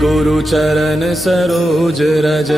गुरु चरण सरोज रज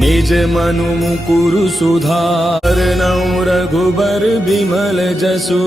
निज मनु मुकुरु सुधार नौ रघुबर बिमल जसु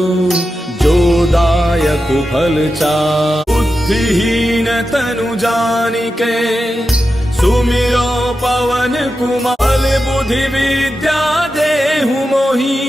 जो दायक फल चार। बुद्धिहीन तनु जानिके सुमिरो पवन कुमार बुद्धि विद्या देहु मोहि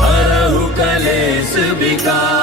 हरहु कलेश विकार।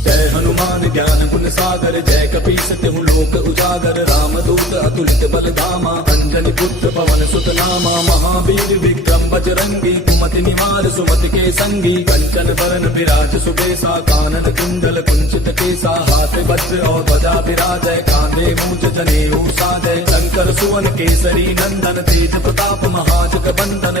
जय हनुमान ज्ञान गुण सागर जय कपीस तिहु लोक उजागर रामदूत अतुलित बल धामा अंजनी पुत्र पवन सुत नामा। महावीर विक्रम बजरंगी कुमति निवार सुमति के संगी कंचन बरन विराज सुबेसा कानन कुंडल कुंचित केसा हाथ वज्र और ध्वजा विराजय कांधे मूंज जनेऊ साजय शंकर सुवन केसरी नंदन तेज प्रताप महाजग बंदन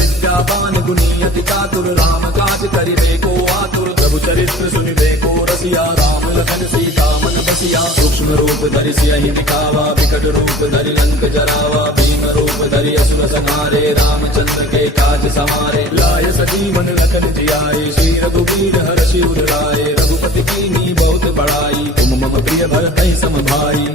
विद्यावान गुणी अति चातुर राम काज करिबे को आतुर प्रभु चरित्र सुनिबे को रसिया राम लखन सीता मन बसिया। सूक्ष्म रूप धरि सियहि दिखावा विकट रूप धरि लंक जरावा भीम रूप धरि असुर संहारे रामचंद्र के काज समारे। लाय सजीवन लखन जियाए श्री रघुवीर हर्षि उर लाए रघुपति कीन्ही बहुत बड़ाई तुम मम प्रिय भरतहि सम भाई।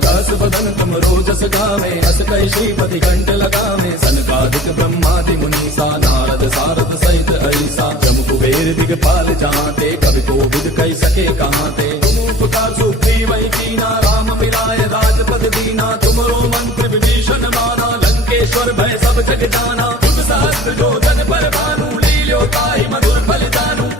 दास बदन तुम रोजस गावे अस कहि श्रीपति कंठ लगावे सनकादिक ब्रह्मादि मुनीसा नारद सारद सहित ऐसा जम कुबेर दिगपाल जहांते कवि कोविद कहि सके कहांते। तुम उपकार सुग्रीवहि कीना राम मिलाय राजपद दीना तुमरो मंत्र विभीषण माना लंकेश्वर भय सब जग जाना। तुम सहस्त्र जो जन पर भानु लील्यो ताहि मधुर फल जानू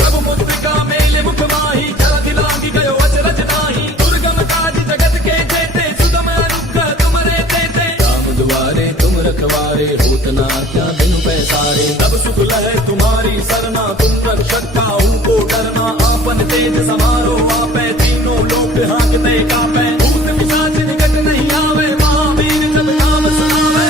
प्रभु मुद्रिका मेले मुख माहि जरा दिलांगी गयो अचरज नाही। दुर्गम काज जगत के जेते सुगम अनुग्रह तुमरे तेते राम दुआरे तुम रखवारे होत न आज्ञा बिनु पैसारे। तब सुख लहै तुम्हारी सरना तुम रक्षक काहू को डरना आपन तेज समारो आपै तीनों लोक हांकते कापै भूत पिशाच निकट नहीं आवे महावीर जब नाम सुनावे।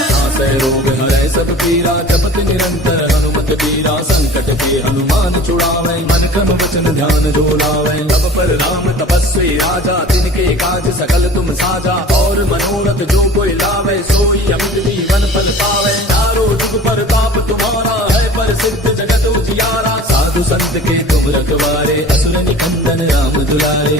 नासै रोग हरै सब पीरा जपत निरंतर हनुमत बीरा संकट के हनुमान छुड़ावे मन क्रम वचन ध्यान जो लावे। तब पर राम तपस्वी राजा तिनके काज सकल तुम साजा और मनोरथ जो कोई लावे सोई अमित जीवन फल पावे। चारों जुग परताप तुम्हारा है प्रसिद्ध जगत उजियारा साधु संत के तुम रखवारे असुर निकंदन राम दुलारे।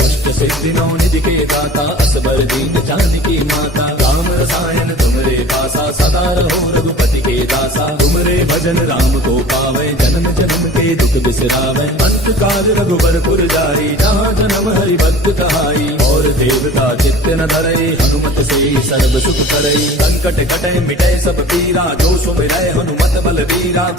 अष्ट सिद्धि नौ निधि के दाता असबर दीन जानकी माता राम रसायन तुमरे पासा सदा रहो रघुपति के दासा। तुमरे भजन राम को पावे जन्म जन्म के दुख बिसरावे अंत काल रघुबर पुर जाई जहाँ जन्म हरि भक्त कहाई। और देवता चित्त न धरे हनुमत से सर्व सुख करे संकट कटे मिटे सब पीरा जो सुमिरै हनुमत बल वीरा।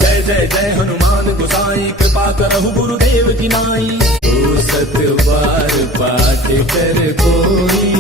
जय जय जय हनुमान गोसाई कृपा करहु गुरुदेव की नाई। तो सत बार पाठ कर कोई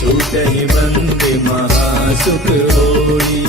छूटहि बंदे महासुख होई।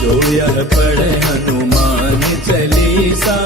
जो यह पढ़े हनुमान चालीसा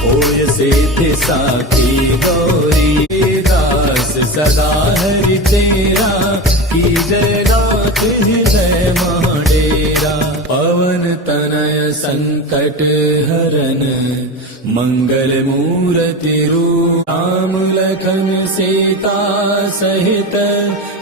होय सिद्धि साखी गौरी। दास सदा हरि तेरा की जय नाथ हृदय महाडेरा। पवन तनय संकट हरन मंगल मूर्ति रूप राम लखन सीता सहित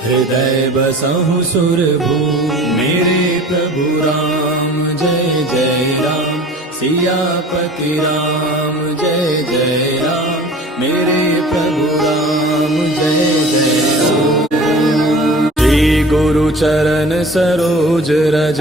हृदय बसहु सुरभूप। मेरे प्रभु राम जय जय राम सियापति राम जय जय राम। मेरे प्रभु राम जय जय राम। श्री गुरु चरण सरोज रज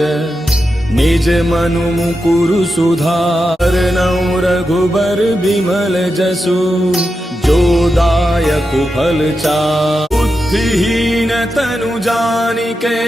निज मनु मुकुरु सुधार नौ रघुबर बिमल जसु जो दायक फल चार। बुद्धिहीन तनु जानिके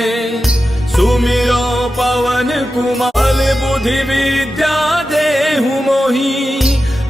सुमिरो पवन कुमार बुद्धि विद्या देहु मोहि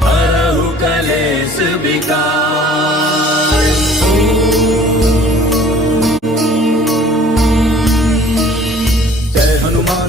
हरहु कलेश विकार।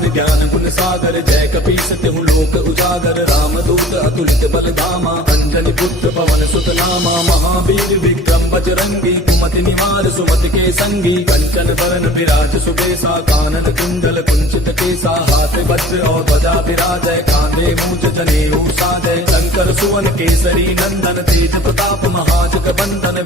ज्ञान गुण सागर जय कपीस तिहु लोक उजागर रामदूत अतुलित बल धामा अंजनी पुत्र पवन सुत नामा। महावीर विक्रम बजरंगी कुमति निवार सुमति के संगी कंचन बरन विराज सुबेसा कानन कुंडल कुंचित केसा हाथ वज्र और ध्वजा विराजय कांधे मूंज जनेऊ साजय शंकर सुवन केसरी नंदन तेज प्रताप महाजग बंदन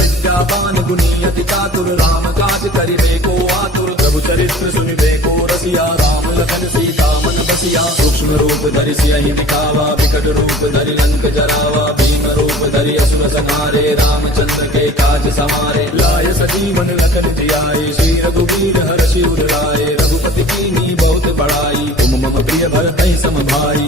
विद्यावान गुणी अति चातुर राम काज करिबे को आतुर। प्रभु चरित्र सुनिबे को रसिया राम लखन सीता मन बसिया सूक्ष्म रूप धरि सियहि दिखावा विकट रूप धरि लंक जरावा भीम रूप धरि असुर संहारे रामचंद्र के काज सवारे लाय सजीवन लखन जियाए श्री रघुवीर हर्षि उर लाए रघुपति कीन्ही बहुत बड़ाई तुम मम प्रिय भरत सम भाई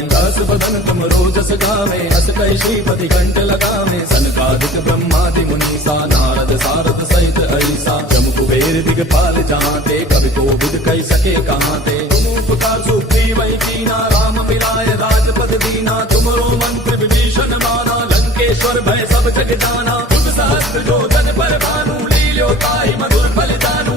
दास बदन तुम रोजस गावे हस कहि श्रीपति कंठ लगावे सनकादिक ब्रह्मादि मुनीसा नारद सारद सहित ऐसा जम कुबेर दिगपाल जहांते कवि को विद कहि सके कहांते तुम उपकार सुग्रीव वै कीना राम मिलाय राजपद दीना तुमरो मंत्र विभीषण माना लंकेश्वर भय सब जग जाना तुम सहस्त्र जो जन पर भानु लील्यो ताहि मधुर फल जानू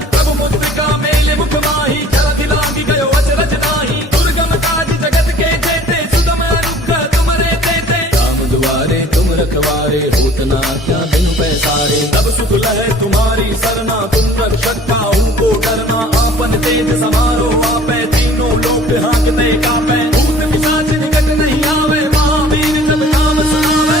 प्रभु मुद्रिका मेले मुख माही जलधि लागी गयो अचरज नाही दुर्गम काज जगत के जेते सुगम अनुग्रह तुमरे तेते राम दुआरे तुम रखवारे होत ना क्या बिनु पैसारे तब सुख लहै तुम्हारी सरना तुम रक्षक काहू को डरना आपन तेज समारो आपै तीनों लोक हांकते कापै भूत पिशाच निकट नहीं आवे महावीर जब नाम सुनावे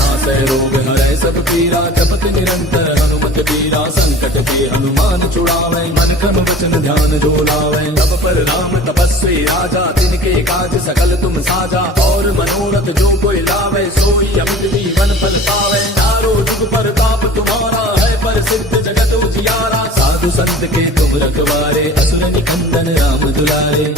नासै रोग हरै सब पीरा जपत निरंतर हनुमत बीरा संकट के हनुमान छुड़ावे मन क्रम वचन ध्यान जो लावे तब पर राम तपस्वी राजा तिनके काज सकल तुम साजा और मनोरथ जो कोई लावे सोई अमित जीवन फल पावे चारों जुग प्रताप तुम्हारा है प्रसिद्ध जगत उजियारा साधु संत के तुम रखवारे असुर निकंदन राम दुलारे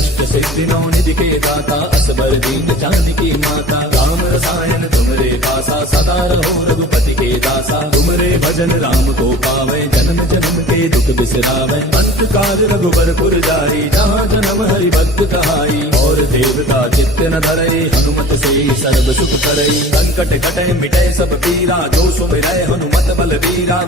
अष्ट सिद्धि नौ निधि के दाता असबर दीन जानकी माता राम रसायन तुमरे पासा सदा रहो रघुपति के दासा तुमरे भजन राम को पावे जन्म जन्म के दुख बिसरावे अंत काल रघुबर पुर जाई जहाँ जन्म हरि भक्त कहाई और देवता चित्त न धरई हनुमत से सर्व सुख करई संकट कटे मिटे सब पीरा जो सुमिरै हनुमत बल वीरा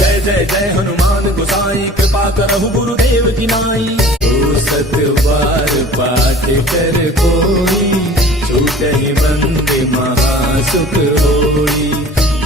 जय जय जय हनुमान गोसाई कृपा करहु गुरुदेव की नाई तो सत बार पाठ कर कोई छूटहि बंद महासुख होई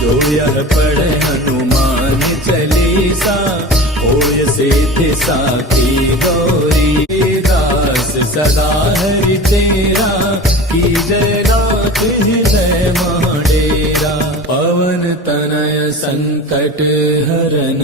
जो यह पढ़े हनुमान चालीसा होय सिद्धि साखी गौरी दास सदा हरि तेरा की जय नाथ हृदय माडेरा पवन तनय संकट हरन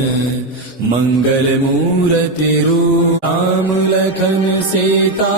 मंगल मूर्ति रूप राम लखन सीता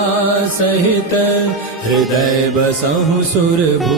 सहित हृदय बसहु सुरभू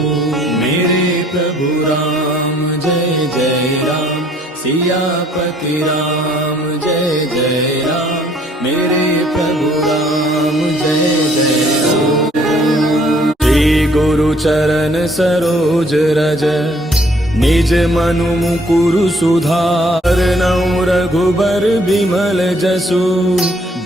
मेरे प्रभु राम जय जय राम सियापति राम जय जय राम मेरे प्रभु राम जय जय राम श्री गुरु चरण सरोज रज निज मनु मुकुरु सुधार नौ रघुबर बिमल जसु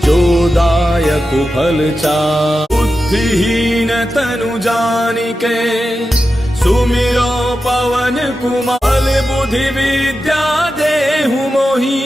जो दायक फल चार बुद्धिहीन तनु जानिके सुमिरो पवन कुमार बुद्धि विद्या देहु मोहि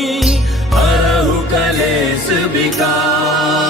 हरहु कलेश विकार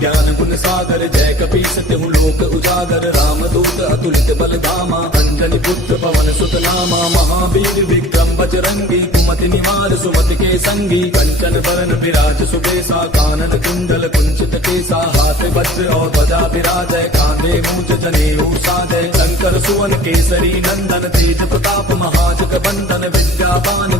ज्ञान गुण सागर जय कपीस तिहु लोक उजागर राम दूत अतुलित बल धामा अंजनी पुत्र पवन सुत नामा महावीर विक्रम बजरंगी कुमति निवार सुमति के संगी कंचन वरण विराज सुबेसा कानन कुंडल कुंचित केसा हाथ वज्र और ध्वजा विराजय कांधे मूंज जनेऊ साजय शंकर सुवन केसरी नंदन तेज प्रताप महाजग बंदन विद्यावान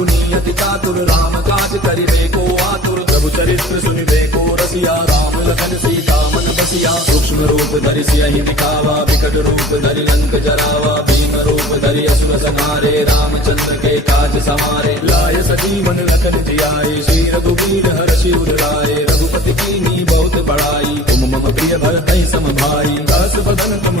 गुणी अति चातुर राम काज करिबे को आतुर प्रभु चरित्र सुनिबे को रसिया राम लखन सीता मन बसिया सूक्ष्म रूप धरि सियहि दिखावा विकट रूप धरि लंक जरावा भीम रूप धरि असुर संहारे रामचंद्र के काज सवारे लाय सजीवन लखन जियाए श्री रघुवीर हर्षि उर लाए रघुपति कीन्ही बहुत बड़ाई तुम मम प्रिय भरत सम भाई दास बदन तुम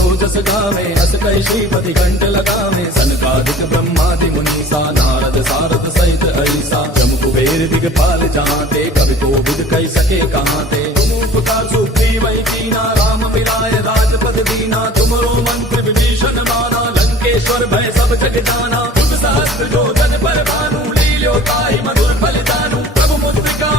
रोजस गावे हस कहि श्रीपति कंठ लगावे सनकादिक ब्रह्मादि मुनीसा नारद सारद सहित ऐसा जम कुबेर दिगपाल जहांते कवि को विद कहि सके कहांते उपकार सुग्रीव वै कीना राम मिलाय राजपद दीना तुमरो मंत्र विभीषण माना लंकेश्वर भय सब जग जाना तुम सहस्त्र जो जन पर भानु लील्यो ताहि मधुर फल जानू प्रभु मुद्रिका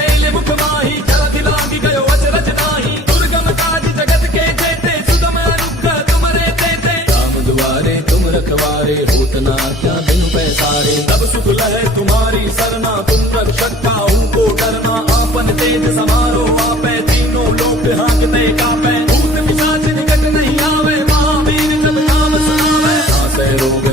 मेले मुख माही जलधि लागी गयो अचरज नाही दुर्गम काज जगत के जेते सुगम अनुग्रह तुमरे तेते राम दुआरे तुम रखवारे होत ना क्या बिनु पैसारे तब सुख लहै तुम्हारी सरना तुम रक्षक काहू को डरना आपन तेज समारो आपै तीनों लोक हांकते कापै भूत पिशाच निकट नहीं आवे महावीर जब नाम सुनावे नासै रोग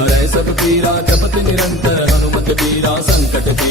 हरै सब पीरा जपत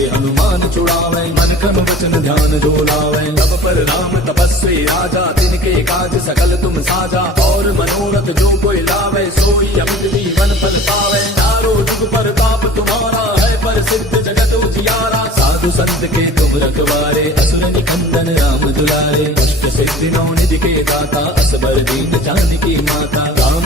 हनुमान छुड़ावे मन क्रम वचन ध्यान जो लावे। तब पर राम तपस्वी राजा तिनके काज सकल तुम साजा। और मनोरथ जो कोई लावे सोई अमित जीवन फल पावे। चारों जुग पर ताप तुम्हारा है प्रसिद्ध जगत उजियारा। साधु संत के तुम रखवारे असुर निकंदन राम दुलारे। अष्ट सिद्धि नौ निधि के दाता असबर दीन जानकी माता। राम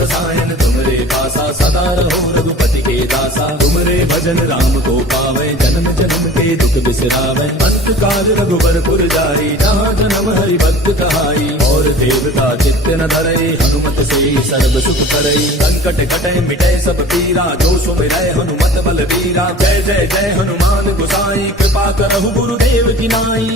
रसायन तुमरे पासा सदा रहो रघुपति के दासा। तुमरे भजन राम को पावे जन्म जन्म के दुख बिसरावे। अंत काल रघुबर पुर जाई जहाँ जन्म हरि भक्त कहाई। और देवता चित्त न धरई हनुमत से सर्व सुख करई। संकट कटे मिटे सब पीरा जो सुमिरै हनुमत बल बीरा। जय जय जय हनुमान गोसाई कृपा करहु गुरुदेव की नाई।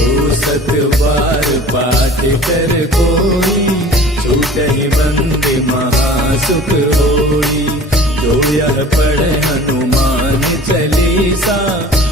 ओ सत्य बार पाठ कर कोई छूटहि बंदे महासुख होई। जो यह पढ़े हनुमान चालीसा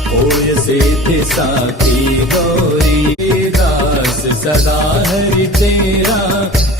होय सिद्धि साखी गौरी। दास सदा हरि तेरा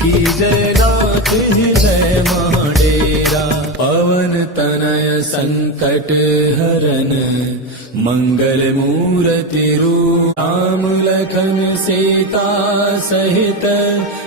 की जय नाथ हृदय डेरा। पवन तनय संकट हरन मंगल मूर्ति रूप। राम लखन सीता सहित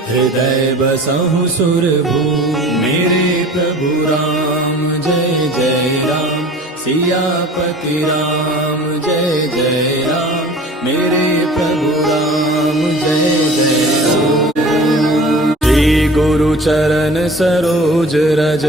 हृदय बसहु सुरभूप। मेरे प्रभु राम जय जय राम सियापति राम जय जय राम। मेरे प्रभु राम जय जय राम। श्री गुरु चरण सरोज रज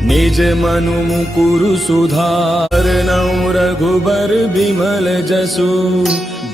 निज मनु मुकुरु सुधार। नौ रघुबर बिमल जसु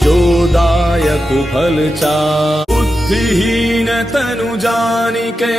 जो दायक फल चार। बुद्धिहीन तनु जानिके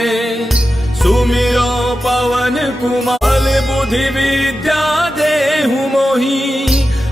सुमिरो पवन कुमार। बुद्धि विद्या देहु मोहि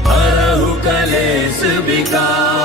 हरहु कलेश विकार।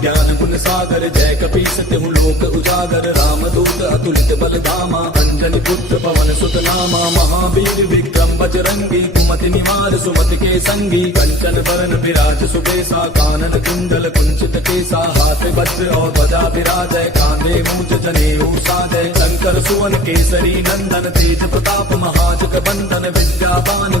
ज्ञान गुण सागर जय कपीस तिहु लोक उजागर। राम दूत अतुलित बल धामा अंजनी पुत्र पवन सुत नामा। महावीर विक्रम बजरंगी कुमति निवार सुमति के संगी। कंचन बरन विराज सुबेसा कानन कुंडल कुंचित केसा। हाथ वज्र और ध्वजा विराजय कांधे मूंज जनेऊ साजय। शंकर सुवन केसरी नंदन तेज प्रताप महाजग बंदन। विद्यावान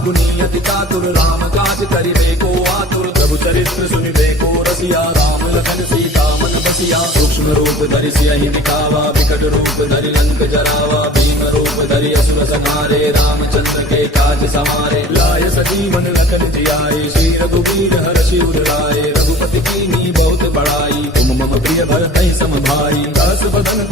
गुणी अति चातुर राम काज करिबे को आतुर। प्रभु चरित्र सुनिबे को रसिया राम लखन सीता मन बसिया। सूक्ष्म रूप धरि सियहि दिखावा विकट रूप धरि लंक जरावा। भीम रूप धरि असुर संहारे रामचंद्र के काज समारे। लाय सजीवन लखन जियाए श्री रघुवीर हर्षि उर लाए। रघुपति कीन्ही बहुत बड़ाई तुम मम प्रिय भरतहि सम भाई। दास बदन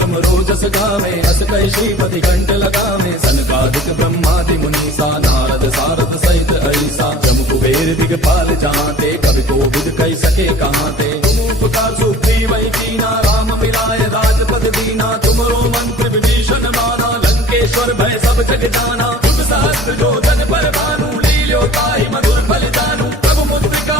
तुम रोजस गावे अस कहि श्रीपति कंठ लगावे। सनकादिक ब्रह्मादि मुनीसा नारद सारद सहित ऐसा। जम कुबेर दिगपाल जहाँते कवि कोविद कहि सके कहाँते। उपकार सुग्रीवहि कीना राम मिलाय राजपद दीना। तुमरो मंत्र विभीषण माना लंकेश्वर भय सब जग जाना। बुध सहस्त्र जो जन पर भानु लील्यो ताहि मधुर फल जानू। प्रभु मुद्रिका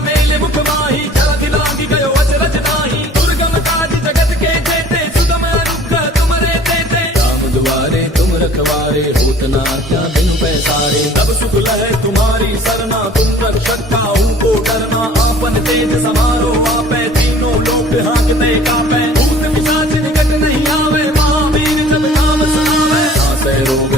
मेल मुख माहि जलधि लागी गयो अचरज नाही। दुर्गम काज जगत के जेते सुगम अनुग्रह तुमरे तेते। राम दुआरे तुम रखवारे होत न आज्ञा बिनु पैसारे। तब सुख लहै तुम्हारी सरना तुम रक्षक काहू को डरना। आपन तेज समारो आपै तीनों लोक हांकते कापै। भूत पिशाच निकट नहीं आवे महावीर जब नाम सुनावे। नासै रोग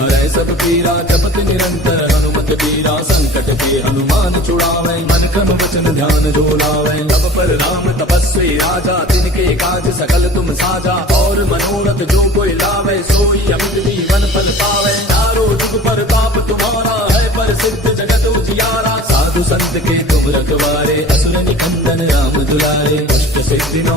हरै सब पीरा जपत निरंतर हनुमत बीरा। संकट के हनुमान छुड़ावे मन क्रम वचन ध्यान जो लावे। तब पर राम तपस्वी राजा तिनके काज सकल तुम साजा। और मनोरथ जो कोई लावे सोई अमित जीवन फल पावे। चारों जुग पर ताप तुम्हारा है प्रसिद्ध जगत उजियारा। साधु संत के तुम रखवारे असुर निकंदन राम दुलारे। अष्ट सिद्धि नौ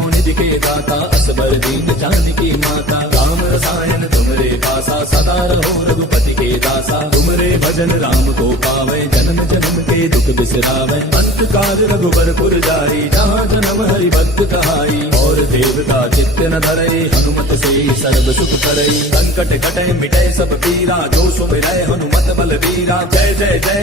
निधि के दाता असबर दीन जानकी माता। राम रसायन तुमरे पासा सदा रहो रघुपति के दासा। तुमरे भजन राम को पावे जन्म जन्म के दुख बिसरावे। अंत काल रघुबर पुर जाई जहाँ जन्म हरि भक्त कहाई। और देवता चित्त न धरई हनुमत से सर्व सुख करई। संकट कटे मिटे सब पीरा जो सुमिरै हनुमत बल बीरा। जय जय जय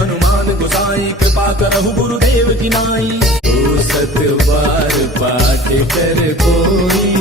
हनुमान गोसाई कृपा करहु गुरुदेव की नाई। ओ सत्य बार पाठ कर कोई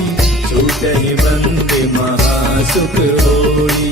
छूटहि बंदे महासुख होई।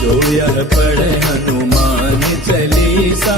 जो यह पढ़े हनुमान चालीसा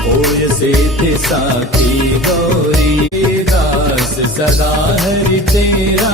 होय सिद्धि साखी गौरी। दास सदा हरि तेरा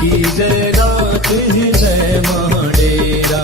की जय नाथ हृदय डेरा।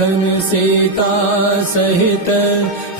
लखन सीता सहित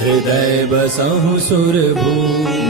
हृदय बसहु सुरभू।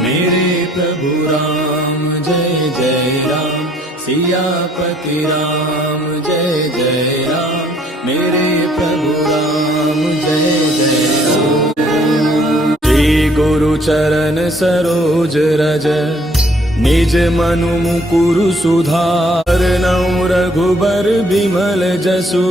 मेरे प्रभु राम जय जय राम, सियापति राम जय जय राम, मेरे प्रभु राम जय जय राम। श्री गुरु चरण सरोज रज, निज मनु मुकुरु सुधार। नौ रघुबर बिमल जसु,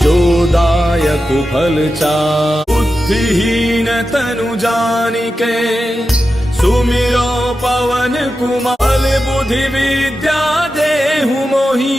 जो दायक फल चार। बुद्धिहीन तनु जानिके, सुमिरो पवन कुमार। बुद्धि विद्या देहु मोहि,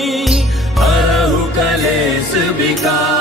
हरहु कलेश विकार।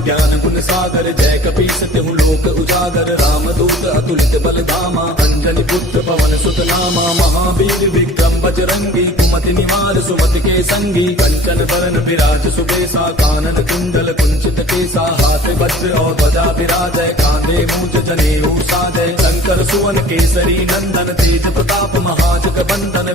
ज्ञान गुण सागर, जय कपीस तिहु लोक उजागर। राम दूत अतुलित बल धामा, अंजनी पुत्र पवन सुत नामा। महावीर विक्रम बजरंगी, कुमति निवार सुमति के संगी। कंचन बरन विराज सुबेसा, कानन कुंडल कुंचित केसा। हाथ वज्र और ध्वजा विराजय, कांधे मूंज जनेऊ साजय। शंकर सुवन केसरी नंदन, तेज प्रताप महाजग बंदन।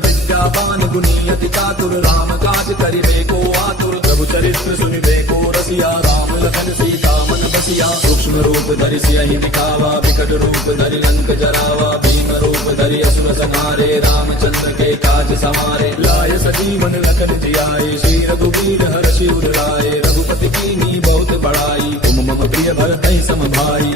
विद्यावान गुणी अति चातुर, राम काज करिबे को आतुर। प्रभु चरित्र सुनिबे को रसिया, राम लखन सीता मन बसिया। सूक्ष्म रूप धरि सियहि दिखावा, विकट रूप धरि लंक जरावा। भीम रूप धरि असुर संहारे, रामचंद्र के काज सवारे। लाय सजीवन लखन जियाए, श्री रघुवीर हर्षि उर लाए। रघुपति कीन्ही बहुत बड़ाई, तुम मम प्रिय भरतहि सम भाई।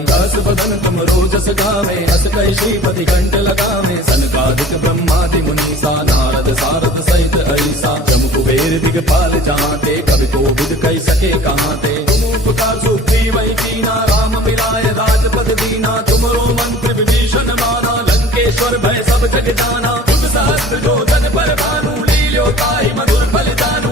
दास बदन तुम रोजस गावे, हस कहि श्रीपति कंठ लगावे। सनकादिक ब्रह्मादि मुनीसा, नारद सारद सहित ऐसा। जम कुबेर दिगपाल जहांते, कवि कोविद कहि सके कहाते। उपकार सुग्रीव वै कीना, राम मिलाय राजपद दीना। तुमरो मंत्र विभीषण माना, लंकेश्वर भय सब जग जाना। युग सहस्त्र जो जन पर भानु, लील्यो ताहि मधुर फल जानू।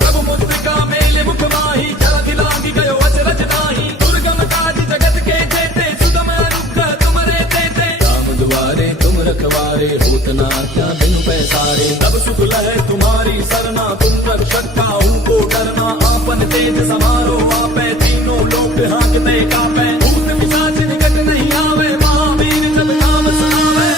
प्रभु मुद्रिका मेल मुख माहि, जलधि लांघि गयो अचरज नाहि। दुर्गम काज जगत के जेते, सुगम अनुग्रह तुमरे तेते। राम दुआरे तुम रखवारे, होत न आज्ञा बिनु पैसारे। तब सुख लहै तुम्हारी सरना, तुम रक्षक काहू को डरना। आपन तेज समारो आपै, लोक हांकते कापै। भूत पिशाच निकट नहीं आवे, महावीर जब नाम सुनावे।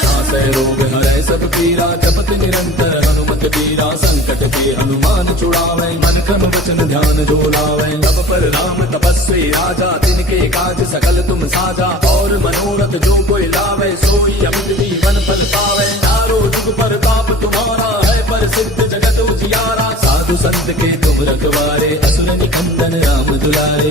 नासै रोग हरै सब पीरा, जपत निरंतर हनुमत बीरा। संकट के हनुमान छुड़ावे, मन क्रम वचन ध्यान जो लावे। तब पर राम तपस्वी राजा, तिनके काज सकल तुम साजा। और मनोरथ जो कोई लावे, सोई अमित जीवन फल पावे। चारों जुग परताप तुम्हारा है, प्रसिद्ध जगत उजियारा। साधु संत के तुम रखवारे, असुर निकंदन राम दुलारे।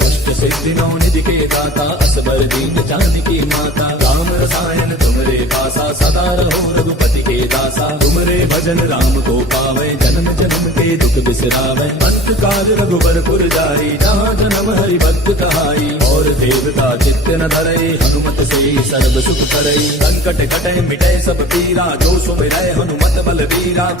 अष्ट सिद्धि नौ निधि के दाता, असबर दीन जानकी माता। राम रसायन तुमरे पासा, सदा रहो रघुपति के दासा। तुमरे भजन राम को पावे, जन्म जन्म के दुख बिसरावे। अंत काल रघुबर पुर जाई, जहाँ जन्म हरि भक्त कहाई। और देवता चित्त न धरई, हनुमत से सर्व सुख करई। संकट कटै मिटै सब पीरा, जो सुमिरै हनुमत बल वीरा।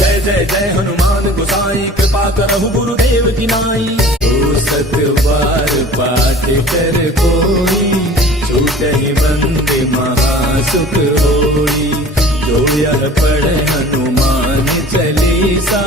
जय जय जय हनुमान गोसाई, कृपा करहु गुरुदेव की नाई। सत बार पाठ कर कोई, छूटहि बंद महासुख होई। जो यह पढ़े हनुमान चालीसा,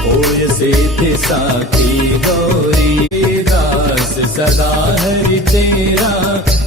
होय सिद्धि साखी गौरी। दास सदा हरि तेरा,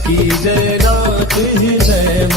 की जय नाथ हृदय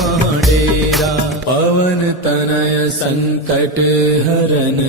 डेरा। पवन तनय संकट हरन,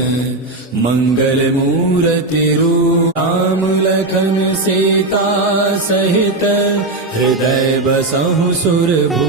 मंगल मूर्ति रूप। राम लखन सीता सहित, हृदय बसहु सुरभू।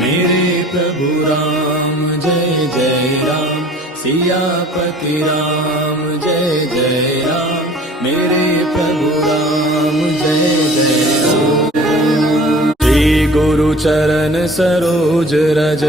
मेरे प्रभु राम जय जय राम, सियापति राम जय जय राम, मेरे प्रभु राम जय जय राम। श्री गुरु चरण सरोज रज,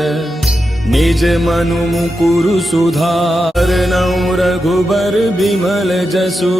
निज मनु मुकुरु सुधार। नौ रघुबर बिमल जसु,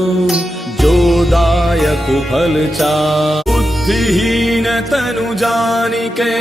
जो दायक फल चार। बुद्धिहीन तनु जानिके,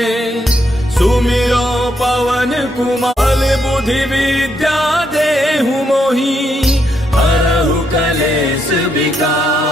सुमिरो पवन कुमार। बुद्धि विद्या देहु मोहि, हरहु कलेश विकार।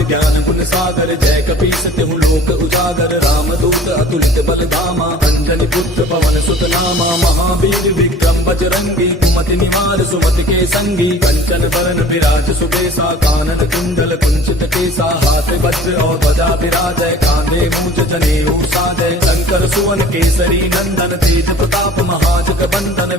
ज्ञान गुण सागर, सागर जय कपीस तिहु लोक उजागर रामदूत अतुलित बल धामा अंजनी पुत्र पवन सुत नामा महावीर विक्रम बजरंगी कुमति निवार सुमति के संगी कंचन वरण विराज सुबेसा कानन कुंडल कुंचित केसा हाथ वज्र और ध्वजा विराजय कांधे मूंज जनेऊ साजय शंकर सुवन केसरी नंदन तेज प्रताप महाजग बंदन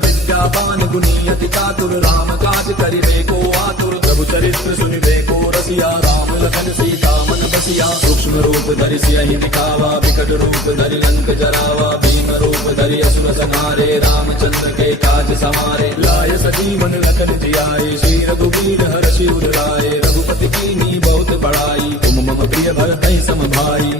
विद्यावान गुणी अति चातुर राम काज करिबे को आतुर प्रभु चरित्र सुनिबे को रसिया राम लखन सीता मन बसिया सूक्ष्म रूप धरि सियहि दिखावा विकट रूप धरि लंक जरावा भीम रूप धरि असुर संहारे रामचंद्र के काज समारे लाय सजीवन लखन जियाए श्री रघुवीर हर्षि उर लाए रघुपति कीन्ही बहुत बड़ाई तुम मम प्रिय भरतहि सम भाई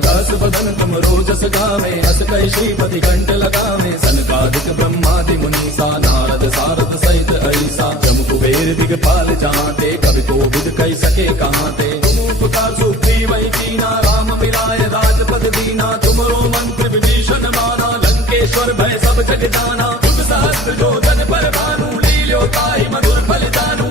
दास बदन तुम रोजस गावे हस कहि श्रीपति कंठ लगावे सनकादिक ब्रह्मादि मुनीसा नारद सारद सहित ऐसा जम कुबेर दिगपाल जहांते कवि कोविद कहि सके कहांते तुम उपकार सुग्रीव ही कीना राम मिलाय राजपद दीना तुमरो मंत्र विभीषण माना लंकेश्वर भय सब जग जाना बुद्ध सहस्त्र जो जन पर भानु लील्यो ताहि मधुर फल जानू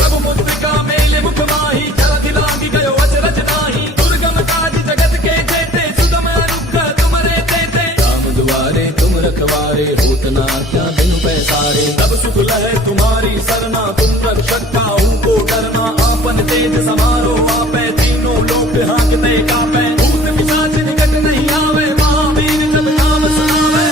प्रभु मुद्रिका मेले मुख माही जलधि लागी गयो अचरज नाही दुर्गम काज जगत के जेते सुगम अनुग्रह तुमरे तेते राम दुआरे तुम रखवारे होत न क्या बिनु पैसारे तब सुख लहै तुम्हारी सरना तुम रक्षक काहू को डरना आपन तेज समारो आपै तीनों लोक हांकते कापै भूत पिशाच निकट नहीं आवे महावीर जब नाम सुनावे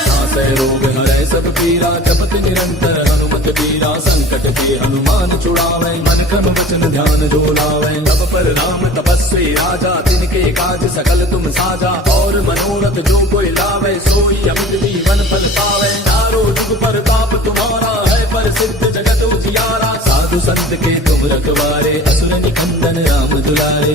नासै रोग हरै सब पीरा जपत निरंतर हनुमत बीरा संकट के हनुमान छुड़ावे मन क्रम वचन ध्यान जो लावे तब पर राम तपस्वी राजा तिनके काज सकल तुम साजा और मनोरथ जो कोई लावे सोई अमित जीवन फल पावे चारों जुग पर ताप तुम्हारा है पर सिद्ध जगत उजियारा साधु संत के तुम रखवारे असुर निकंदन राम दुलारे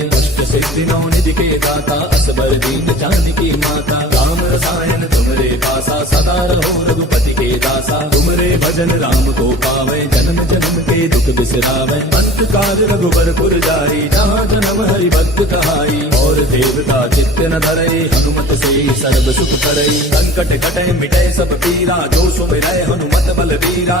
अष्ट सिद्धि नौ निधि के दाता असबर दीन जानकी माता राम रसायन तुमरे पासा सदा रहो रघुपति के दासा तुमरे भजन राम को पावे जन्म जन्म के दुख बिसरावे अंत काल रघुबर पुर जाई जहाँ जन्म हरि भक्त कहाई और देवता चित्त न धरई हनुमत से सर्व सुख करई संकट कटे मिटे सब पीरा जो सुमिरै हनुमत बल बीरा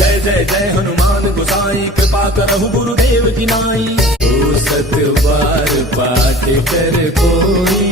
जय जय जय हनुमान गोसाई कृपा करहु गुरुदेव की नाई ओ सत्य बार पाठ कर कोई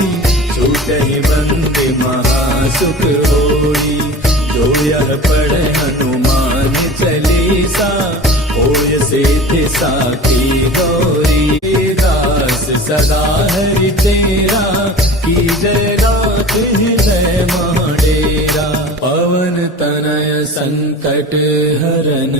छूटहि बंदे महासुख होई जो यह पढ़े हनुमान चालीसा होय सिद्धि साखी गौरी दास सदा हरि तेरा की जय नाथ हृदय माडेरा पवन तनय संकट हरन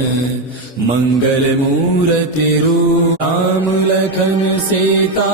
मंगल मूर्ति रूप राम लखन सीता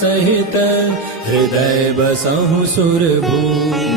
सहित हृदय बसहु सुरभू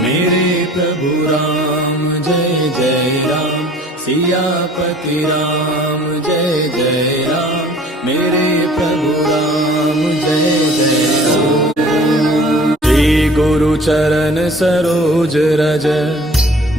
मेरे प्रभु राम जय जय राम सियापति राम जय जय राम मेरे प्रभु राम जय जय राम श्री गुरु चरण सरोज रज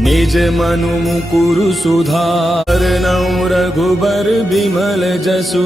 निज मनु मुकुरु सुधार नौ रघुबर बिमल जसु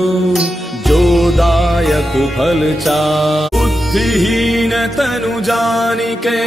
जो दायक फल चार बुद्धिहीन तनु जानिके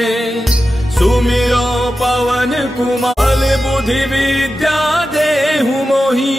सुमिरो पवन कुमार बुद्धि विद्या देहु मोहि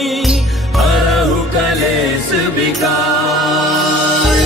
हरहु कलेश विकार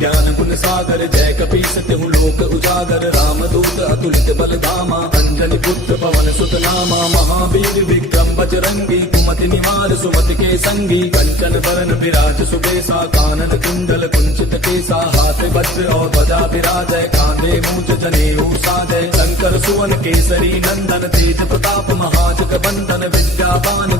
ज्ञान गुण सागर जय कपीस तिहु लोक उजागर रामदूत अतुलित बल धामा अंजनी पुत्र पवन सुत नामा महावीर विक्रम बजरंगी कुमति निवार सुमति के संगी कंचन वरण विराज सुबेसा कानन कुंडल कुंचित केसा हाथ वज्र और ध्वजा विराजय कांधे मूंज जनेऊ साजय शंकर सुवन केसरी नंदन तेज प्रताप महाजग बंदन विद्यावान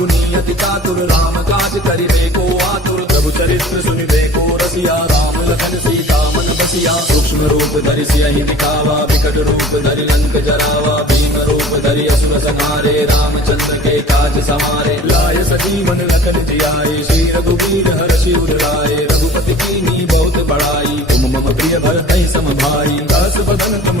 गुणी अति चातुर राम काज करिबे को आतुर प्रभु चरित्र सुनिबे को रसिया राम लखन सीता मन बसिया सूक्ष्म रूप धरि सियहि दिखावा विकट रूप धरि लंक जरावा भीम रूप धरि असुर संहारे रामचंद्र के काज समारे लाय सजीवन लखन जियाए श्री रघुवीर हर्षि उर लाए रघुपति कीन्ही बहुत बड़ाई तुम मम प्रिय भरतहि सम भाई दास बदन तुम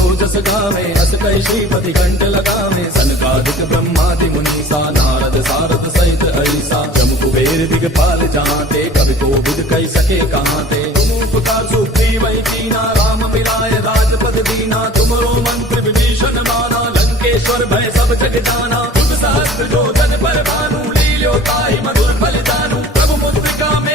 रोजस गावे हस कहि श्रीपति कंठ लगावे सनकादिक ब्रह्मादि मुनीसा नारद सारद सहित ऐसा जम कुबेर दिगपाल जहांते कवि कोविद कहि सके कहांते तुम उपकार सुग्रीव ही कीना राम मिलाय राजपद दीना तुमरो मंत्र विभीषण माना लंकेश्वर भय सब जग जाना बुद्ध सहस्त्र जो जन पर भानु लील्यो ताहि मधुर फल जानू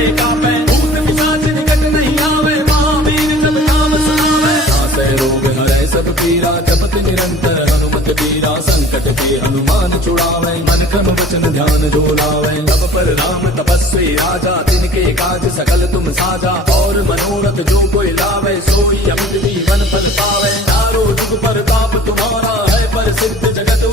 भय कापे, भूत पिशाच निकट नहीं आवे, महावीर जब नाम सुनावे। नासै रोग हरै सब पीरा, जपत निरंतर हनुमत बीरा। संकट के हनुमान छुड़ावे, मन क्रम वचन ध्यान जो लावे। तब पर राम तपस्वी राजा, तिनके काज सकल तुम साजा। और मनोरथ जो कोई लावे, सोई अमित जीवन फल पावे। चारों जुग प्रताप तुम्हारा है, प्रसिद्ध जगत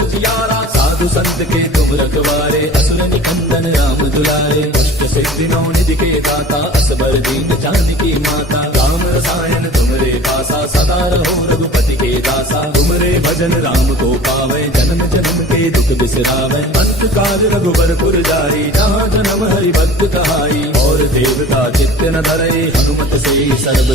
उजियारा। साधु संत के तुम रखवारे, असुर निकंदन राम दुलारे। अष्ट सिद्धि नौ निधि के दाता, असबर दीन जानकी माता। राम रसायन तुमरे पासा, सदा रहो रघुपति के दासा। तुमरे भजन राम को पावे, जन्म जन्म के दुख बिसरावे। अंत काल रघुबर पुर जाई, जहाँ जन्म हरि भक्त कहाई। और देवता चित्त न धरे, हनुमत से सर्व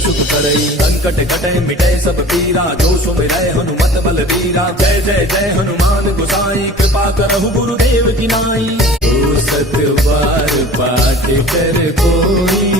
सुख करे। संकट कटे मिटे सब पीरा, जो सुमिरै हनुमत बल बीरा। जय जय जय हनुमान गोसाई, कृपा करहु गुरुदेव की नाई। तो सत बार पाठ कर कोई,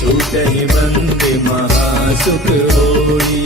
छूटहि बंदे महासुख होई।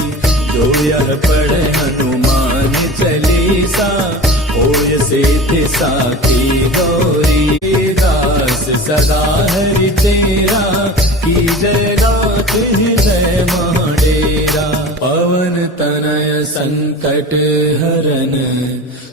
जो यह पढ़े हनुमान चालीसा, होय सिद्धि साखी गौरी। दास सदा हरि तेरा, की जय नाथ हृदय महाडेरा। पवन तनय संकट हरन,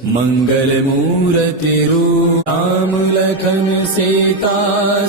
मंगल मूर्ति रूप। राम लखन सीता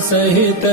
सहित,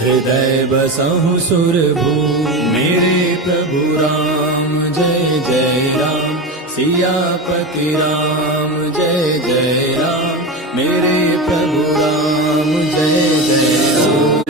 हृदय बसहु सुरभूप। मेरे प्रभु राम जय जय राम, सियापति राम जय जय राम। मेरे प्रभु राम जय जय राम।